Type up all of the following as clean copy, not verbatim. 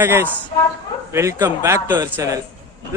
Hi guys, welcome back to our channel.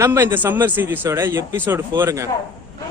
நம்ம இந்த summer சீரிஸோட episode 4ங்க.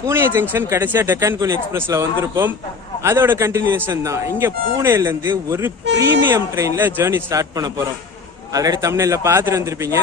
Pune junction கடைசியா Deccan Coney எக்ஸ்பிரஸ்ல வந்திருப்போம். அதோட கண்டினியூஷன் தான். இங்க பூனேல இருந்து ஒரு பிரீமியம் ட்ரெயின்ல ஜர்னி ஸ்டார்ட் பண்ண போறோம். ஆல்ரெடி தம்ப்நெயில்ல பார்த்துட்டு வந்திருப்பீங்க.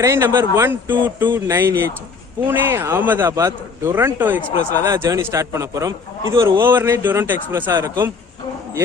ட்ரெயின் நம்பர் 12298 பூனே அகமதாபாத் டொரண்டோ எக்ஸ்பிரஸ்ல தான் ஜர்னி ஸ்டார்ட் பண்ண போறோம். இது ஒரு ஓவர் நைட் டொரண்டோ எக்ஸ்பிரஸா இருக்கும்.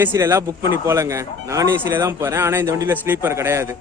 ஏசில எல்லாம் புக் பண்ணி போலங்க. நான் ஏசில தான் போறேன். ஆனா இந்த வண்டியில ஸ்லீப்பர் கிடையாது.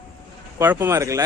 குழப்பமா இருக்குல்ல.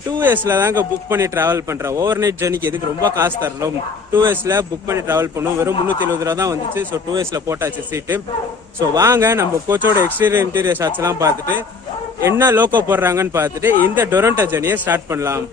2Sல தாங்க புக் பண்ணி டிராவல் பண்றேன். ஓவர் நைட் ஜர்னிக்கு எதுக்கு ரொம்ப காசு தரணும். 2Sல புக் பண்ணி டிராவல் பண்ணும். வெறும் 370 ரூபா தான் வந்துச்சு. ஸோ 2Sல போட்டாச்சு சீட்டு. ஸோ வாங்க நம்ம கோச்சோட எக்ஸ்டீரியர் இன்டீரியர் ஷாட்ஸ் எல்லாம் பார்த்துட்டு என்ன லோக்கோ போடுறாங்கன்னு பார்த்துட்டு இந்த டொரண்டோ ஜர்னியை ஸ்டார்ட் பண்ணலாம்.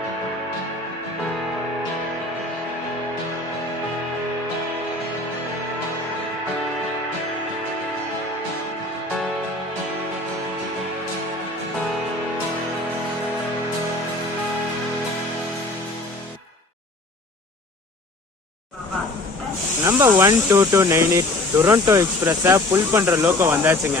நம்பர் 12298 டொரண்டோ எக்ஸ்பிரஸை புல் பண்ற லோக்கோ வந்தாச்சுங்க.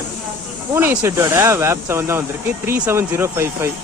பூனே ஷெட்டோட வேப் 7 தான் வந்திருக்கு. 37055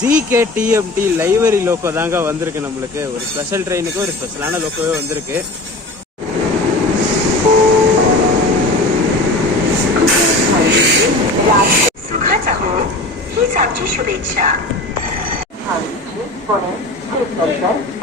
GKTMT லைவரி லோக்கோ தாங்க வந்திருக்கு. நம்மளுக்கு ஒரு ஸ்பெஷல் ட்ரெயினுக்கு ஒரு ஸ்பெஷலான லோக்கோவே வந்திருக்கு.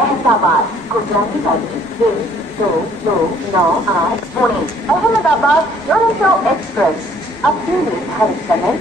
अहमदाबाद गुजराती गाड़ी 2298 पुणे अहमदाबाद टोरंटो एक्सप्रेस अपने निर्धारित समय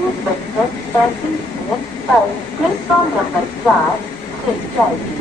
21:35 पर प्लेटफॉर्म नंबर 4 से जाएगी.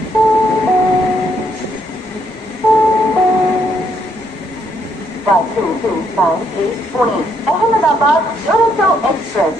2298 Pune Ahmedabad Toronto express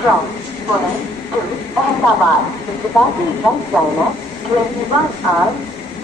from Pune to Ahmedabad is about to run China 21 hours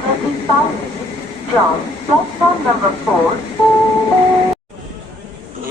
35 minutes from platform number 4.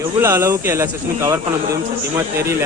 எவ்வளோ அளவுக்கு எல்லா ஸ்டேஷனும் கவர் பண்ண முடியும்னு சத்தியமாக தெரியல.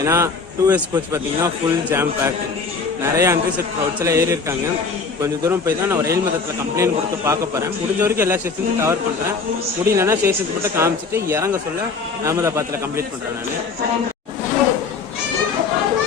ஏன்னா 2S கோச் பார்த்தீங்கன்னா ஃபுல் ஜாம் பேக். நிறைய அன்ரிசர்வ் க்ரௌட்ஸ் எல்லாம் ஏறி இருக்காங்க. கொஞ்சம் தூரம் போய் தான் நான் ரயில் மதத்தில் கம்ப்ளைண்ட் கொடுத்து பார்க்க போகிறேன். முடிஞ்ச வரைக்கும் எல்லா ஸ்டேஷனுக்கும் கவர் பண்ணுறேன். முடியலன்னா ஸ்டேஷனுக்கு மட்டும் காமிச்சிட்டு இறங்க சொல்ல அகமதாபாத்தில் கம்ப்ளீட் பண்ணுறேன் நான்.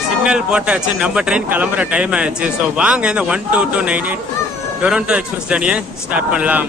சிக்னல் போட்டாச்சு. நம்ம ட்ரெயின் கிளம்புற டைம் ஆயிடுச்சு. ஸோ வாங்க இந்த 12298 டொரண்டோ எக்ஸ்பிரஸ் ஜர்னியை ஸ்டார்ட் பண்ணலாம்.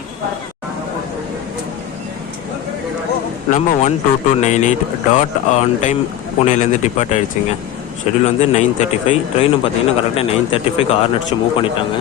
நம்ம 12298 டாட் ஆன் டைம் பூனேலேருந்து டிபார்ட் ஆகிடுச்சுங்க. ஷெடியூல் வந்து 9:35. ட்ரெயினும் பார்த்தீங்கன்னா கரெக்டாக 9:35க்கு ஹார்ன் அடிச்சு மூவ் பண்ணிட்டாங்க.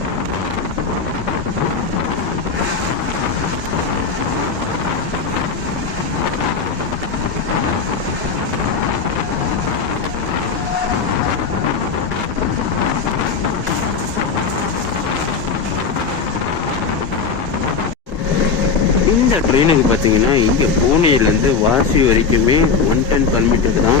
இந்த ட்ரெயினுக்கு பார்த்தீங்கன்னா இங்கே பூனேலேருந்து வாசி வரைக்குமே 110 பர்மீட்டர் தான்.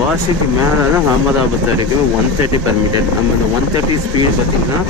வாசிக்கு மேலே தான் அகமதாபாத் வரைக்கும் 130 பர்மீட்டர். நம்ம இந்த 130 ஸ்பீடு பார்த்தீங்கன்னா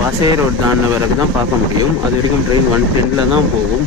வாசே ரோட் தாண்டின வரைக்கும் தான் பார்க்க முடியும். அது வரைக்கும் ட்ரெயின் 110ல் தான் போகும்.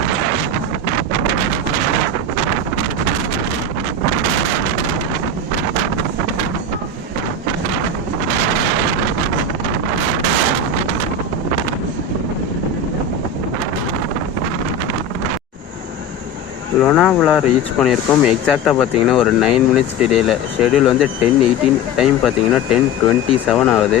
லொனாவலா ரீச் பண்ணியிருக்கோம். எக்ஸாக்டாக பார்த்தீங்கன்னா ஒரு 9 மினிட்ஸ் டிலேயில். ஷெடியூல் வந்து 10:18, டைம் பார்த்தீங்கன்னா 10:27 ஆகுது.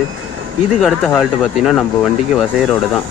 இதுக்கு அடுத்த ஹால்ட்டு பார்த்தீங்கன்னா நம்ம வண்டிக்கு வசை ரோடு தான்.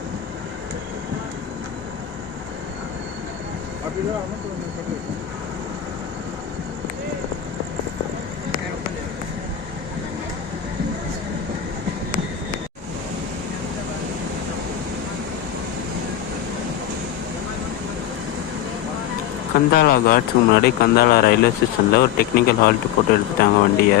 கந்தாலா காட்ஸுக்கு முன்னாடி கந்தாலா ரயில்வே ஸ்டேஷனில் ஒரு டெக்னிக்கல் ஹால்ட்டு போட்டு எடுத்துட்டாங்க வண்டியை.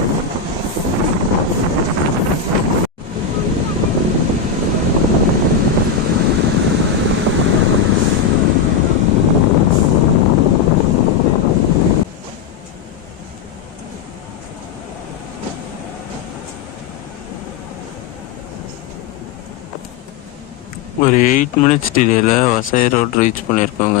ஒரு 8 மினிட்ஸ் டிலேயில் வசை ரோடு ரீச் பண்ணியிருக்கோங்க.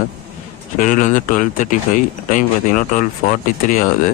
ஷெடியூல் வந்து 12:35, டைம் பார்த்தீங்கன்னா 12:43 ஆகுது.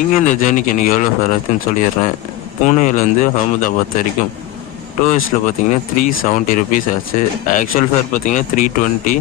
இங்கே இந்த ஜேர்னிக்கு எனக்கு எவ்வளோ ஃபேர் ஆச்சுன்னு சொல்லிடுறேன். பூனேலேருந்து அகமதாபாத் வரைக்கும் 2 பார்த்தீங்கன்னா 370 ருபீஸ் ஆச்சு. ஆக்சுவல் ஃபேர் பார்த்தீங்கன்னா 320,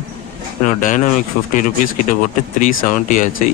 இன்னும் டைனாமிக் 50 ருபீஸ் கிட்ட போட்டு 370 ஆச்சு.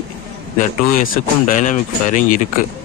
இந்த 2 டைனாமிக் ஃபேரிங் இருக்குது.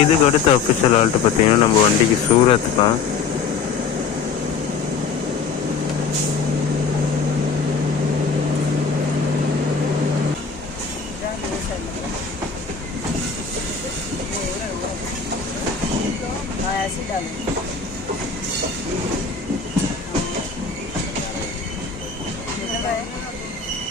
இதுக்கு அடுத்த அஃபிஷியல் ஹால்ட்டு பார்த்தீங்கன்னா நம்ம வண்டிக்கு சூரத் தான்.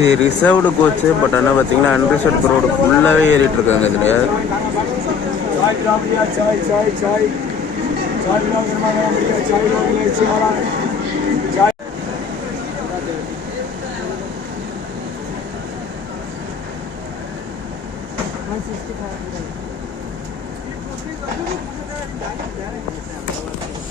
இது ரிசர்வ்டு கோச்சு. பட் ஆனால் பார்த்தீங்கன்னா அன்ரிசர்வ்டு க்ரௌடு ஃபுல்லாகவே ஏறிட்டு இருக்காங்க இதில்.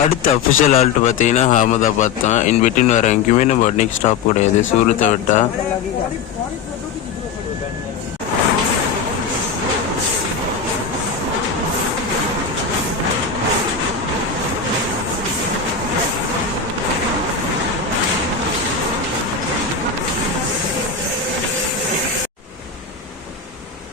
அடுத்த அஃபிஷியல் ஹால்ட் பார்த்தீங்கன்னா அகமதாபாத் தான். இன் பிட்வீன் வேறு எங்கேயுமே நம்ம நெக்ஸ்ட் ஸ்டாப் கிடையாது சூரத்தை விட்டா.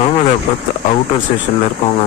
அகமதாபாத் அவுட்டர் ஸ்டேஷனில் இருக்கோங்க.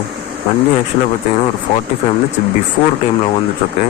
வண்டி ஆக்சுவலாக பார்த்தீங்கன்னா ஒரு 45 மினிட்ஸ் பிஃபோர் டைமில் வந்துட்டுருக்கு.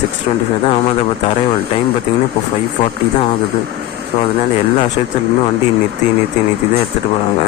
6:25 தான் அகமதாபாத் அரைவல் டைம். பார்த்தீங்கன்னா இப்போ 5:40 தான் ஆகுது. ஸோ அதனால் எல்லா ஸ்டேஷன்லையுமே வண்டி நிறுத்தி தான் எடுத்துகிட்டு போகிறாங்க.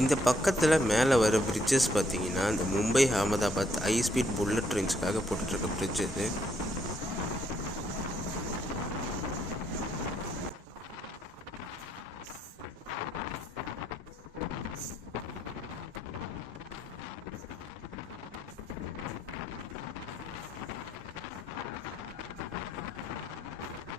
இந்த பக்கத்தில் மேலே வர பிரிட்ஜஸ் பார்த்தீங்கன்னா இந்த Mumbai Ahmedabad high speed bullet ட்ரெயின்ஸ்க்காக போட்டுட்ருக்க பிரிட்ஜ் இது.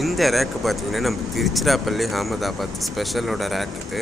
இந்த ரேக்கு பார்த்தீங்கன்னா நம்ம திருச்சிராப்பள்ளி அகமதாபாத் ஸ்பெஷலோட ரேக் இது.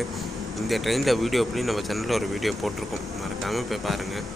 இந்த ட்ரெயினில் வீடியோ பண்ணி நம்ம சேனலில் ஒரு வீடியோ போட்டிருக்கோம், மறக்காமல் போய் பாருங்கள்.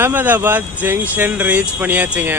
அகமதாபாத் ஜங்ஷன் ரீச் பண்ணியாச்சுங்க.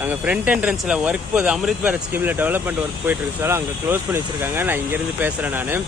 அங்கே ஃப்ரண்ட் என்ட்ரன்ஸில் ஒர்க் போகுது, அமிர்த் பாரத் ஸ்கீமில் டெவலப்மெண்ட் ஒர்க் போயிட்டு இருக்கு. சொல்ல அங்கே க்ளோஸ் பண்ணி வச்சுருக்காங்க. நான் இங்கேருந்து பேசுகிறேன். நான்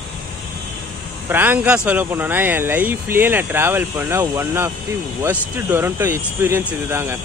ஃப்ராங்காக சொல்ல போனோன்னா என் லைஃப்லேயே நான் ட்ராவல் பண்ண one of the worst Toronto experience இது தாங்க.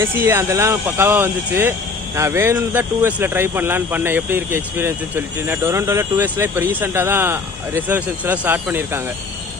ஏசி அதெல்லாம் பக்காவாக வந்துச்சு. நான் வேணும்னு தான் 2Sல ட்ரை பண்ணலான்னு பண்ணேன், எப்படி இருக்குது எக்ஸ்பீரியன்ஸ்னு சொல்லிட்டு. நான் டொரண்டோவில் 2Sல இப்போ ரீசெண்டாக தான் ரிசர்வேஷன்ஸ்லாம் ஸ்டார்ட் பண்ணியிருக்காங்க.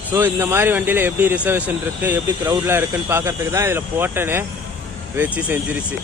ஸோ இந்த மாதிரி வண்டியில் எப்படி ரிசர்வேஷன் இருக்குது, எப்படி க்ரௌட்லாம் இருக்குன்னு பார்க்கறதுக்கு தான் இதில் போட்டேன்னு வச்சு செஞ்சிருச்சு.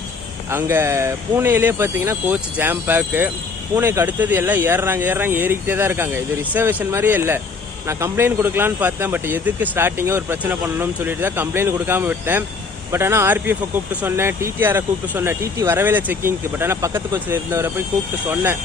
அங்கே பூனேலே பார்த்தீங்கன்னா கோச் ஜாம் பேக்கு. பூனேக்கு அடுத்தது எல்லாம் ஏறுறாங்க ஏறிக்கிட்டே தான் இருக்காங்க. இது ரிசர்வேஷன் மாதிரியே இல்லை. நான் கம்ப்ளைண்ட் கொடுக்கலான்னு பார்த்தேன், பட் எதுக்கு ஸ்டார்டிங்கே ஒரு பிரச்சனை பண்ணணும்னு சொல்லிட்டு தான் கம்ப்ளைண்ட் கொடுக்காம விட்டேன். பட் ஆனால் ஆர்பிஎஃப் கூப்பிட்டு சொன்னேன், டிடிஆரை கூப்பிட்டு சொன்னேன். டிடி வரவே இல்லை செக்கிங்க்கு. பட் ஆனால் பக்கத்து கோச்சில் இருந்தவரை போய் கூப்பிட்டு சொன்னேன்,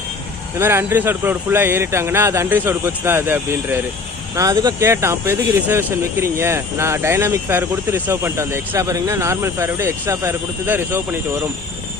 இந்த மாதிரி அன்ரிசர்வ்ட் க்ரௌட் ஃபுல்லாக ஏறிட்டாங்கன்னா அது அன்ரிசர்வ்ட் கோச் தான் அது அப்படின்றாரு. நான் அதுக்கும் கேட்டேன், அப்போ எதுக்கு ரிசர்வேஷன் வைக்கிறீங்க? நான் டைனாமிக் ஃபேர் கொடுத்து ரிசர்வ் பண்ணிட்டு வந்தேன். எக்ஸ்ட்ரா பாருங்கன்னா நார்மல் ஃபேரை விட எக்ஸ்ட்ரா ஃபேர் கொடுத்து தான் ரிசர்வ் பண்ணிட்டு வரும்.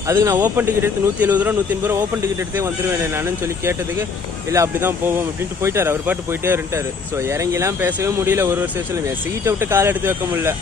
அதுக்கு நான் ஓப்பன் டிக்கெட் எடுத்து 170 ரூபா 180 ரூபா ஓப்பன் டிக்கெட் எடுத்தே வந்துடுவேன் நானுன்னு சொல்லி கேட்டதுக்கு, இல்லை அப்படி தான் போவோம் அப்படின்ட்டு போயிட்டார். அவர் பாட்டு போயிட்டே இருந்துட்டாரு. ஸோ இறங்கிலாம் பேசவே முடியல. ஒரு ஸ்டேஷன்ல சீட்டை விட்டு காலை எடுத்து வைக்க முடியல.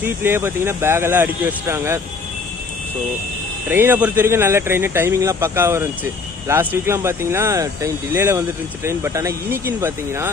சீட்லேயே பார்த்தீங்கன்னா பேகெல்லாம் அடுக்கி வச்சுட்டாங்க. ஸோ ட்ரெயினை பொறுத்த வரைக்கும் நல்ல ட்ரெயின், டைமிங்லாம் பக்காவாக இருந்துச்சு. லாஸ்ட் வீக்லாம் பார்த்தீங்கன்னா ட்ரெயின் டிலேல வந்துட்டு இருந்துச்சு ட்ரெயின். பட் ஆனால் இன்னைக்குன்னு பார்த்தீங்கன்னா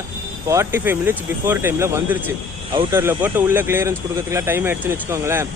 45 மினிட்ஸ் பிஃபோர் டைமில் வந்துருச்சு. அவுட்டரில் போட்டு உள்ள கிளியரன்ஸ் கொடுக்கறதுக்குலாம் டைம் ஆயிடுச்சுன்னு வச்சுக்கோங்களேன்.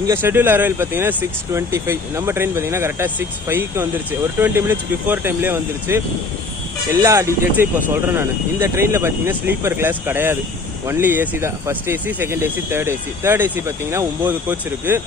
இங்கே ஷெட்யூல் அரைவல் பார்த்தீங்கன்னா 6:25. நம்ம ட்ரெயின் பார்த்தீங்கன்னா கரெக்டாக 6:05க்கு வந்துருச்சு. ஒரு 20 மினிட்ஸ் பிஃபோர் டைம்லேயே வந்துருச்சு. எல்லா டீட்டெயில்ஸும் இப்போ சொல்கிறேன் நான். இந்த ட்ரெயினில் பார்த்தீங்கன்னா ஸ்லீப்பர் கிளாஸ் கிடையாது, ஒன்லி ஏசி தான். First AC, second AC, third AC. Third AC பார்த்தீங்கன்னா 9 கோச் இருக்குது.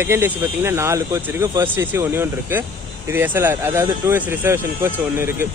செகண்ட் ஏசி பார்த்தீங்கன்னா 4 கோச் இருக்குது. ஃபர்ஸ்ட் ஏசி ஒன்று இருக்குது. இது SLR, அதாவது 2S ரிசர்வேஷன் கோச் ஒன்று இருக்குது.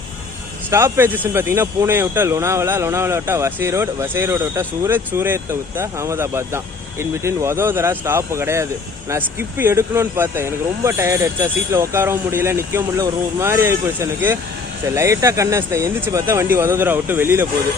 ஸ்டாப்பேஜஸ்ன்னு பார்த்தீங்கன்னா பூனே விட்டா லோனாவலா, லோனாவலா விட்டா வசை ரோடு, வசை ரோடு விட்டா சூரத், சூரத்தை விட்டா அகமதாபாத் தான். இன்பிட்வீன் வதோதரா ஸ்டாப் கிடையாது. நான் ஸ்கிப் எடுக்கணும்னு பார்த்தேன், எனக்கு ரொம்ப டயர்ட் ஆயிடுச்சா. சீட்டில் உட்காரவும் முடியல, நிற்கவும் முடியல, ஒரு மாதிரி ஆகி போயிடுச்சு எனக்கு. சரி லைட்டாக கண்ணஸ்தான் எந்திரிச்சு பார்த்தா வண்டி வதோதரா விட்டு வெளியில் போகுது.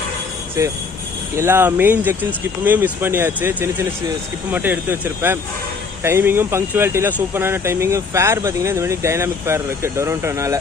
சரி எல்லா மெயின் ஜெக்ஷன் ஸ்கிப்புமே மிஸ் பண்ணியாச்சு. சின்ன சின்ன ஸ்கிப்பு மட்டும் எடுத்து வச்சிருப்பேன். டைமிங்கும் பங்க்சுவாலிட்டியில் சூப்பரான டைமிங்கு. ஃபேர் பார்த்தீங்கன்னா இந்த வண்டி டைனாமிக் ஃபேர் இருக்குது டொரண்டோனால.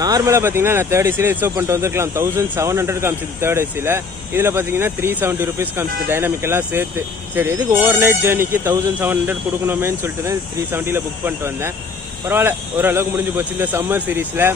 நார்மலாக பார்த்தீங்கன்னா நான் தேர்ட் ஏசியில் ரிசர்வ் பண்ணிட்டு வந்துருக்கலாம். 1700 காமிச்சிது தேர்ட் ஏசியில். இதில் பார்த்தீங்கன்னா 370 rupees காமிச்சிது டைனாமிக் எல்லாம் சேர்த்து. சரி எதுக்கு ஓவர் நைட் ஜேர்னிக்கு 1700 கொடுக்கணுமேன்னு சொல்லிட்டு தான் 370 புக் பண்ணிட்டு வந்தேன். பரவாயில்ல, ஓரளவுக்கு முடிஞ்சு போச்சு. இந்த சம்மர் சீரீஸில்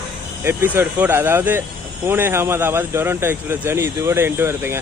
எபிசோட் 4, அதாவது Pune Ahmedabad Toronto express journey இதோட எண்டு வருதுங்க.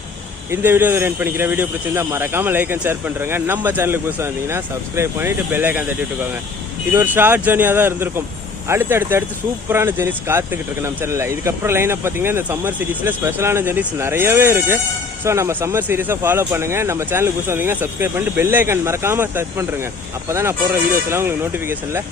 இந்த வீடியோ ரெண்ட் பண்ணிக்கிறேன். வீடியோ பிடிச்சிருந்தா மறக்காம லைக் அண்ட் ஷேர் பண்ணுறேங்க. நம்ம சேனலுக்கு புதுசாக வந்தீங்கன்னா சப்ஸ்கிரைப் பண்ணிட்டு பெல் ஐக்கான் தட்டி விட்டுக்கோங்க. இது ஒரு ஷார்ட் ஜேர்னியாக தான் இருந்திருக்கும். அடுத்து சூப்பரான ஜெர்னிஸ் காத்துக்கிட்டு இருக்கு நம்ம சேனலில். இதுக்கப்புறம் லைனப் பார்த்தீங்கன்னா இந்த சம்மர் சீரீஸில் ஸ்பெஷலான ஜெர்னிஸ் நிறையவே இருக்கு. ஸோ நம்ம சம்மர் சீரீஸை ஃபாலோ பண்ணுங்க. நம்ம சேனலுக்கு புதுசாக வந்தீங்கன்னா சப்ஸ்கிரைப் பண்ணிட்டு பெல் ஐக்கான் மறக்காம டச் பண்ணுறேங்க. அப்போ தான் நான் போடுற வீடியோஸ்லாம் உங்களுக்கு நோட்டிஃபிகேஷனில்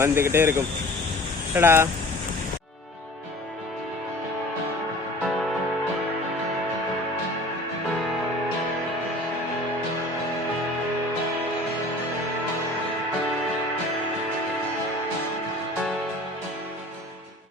வந்துக்கிட்டே இருக்கும். டடா.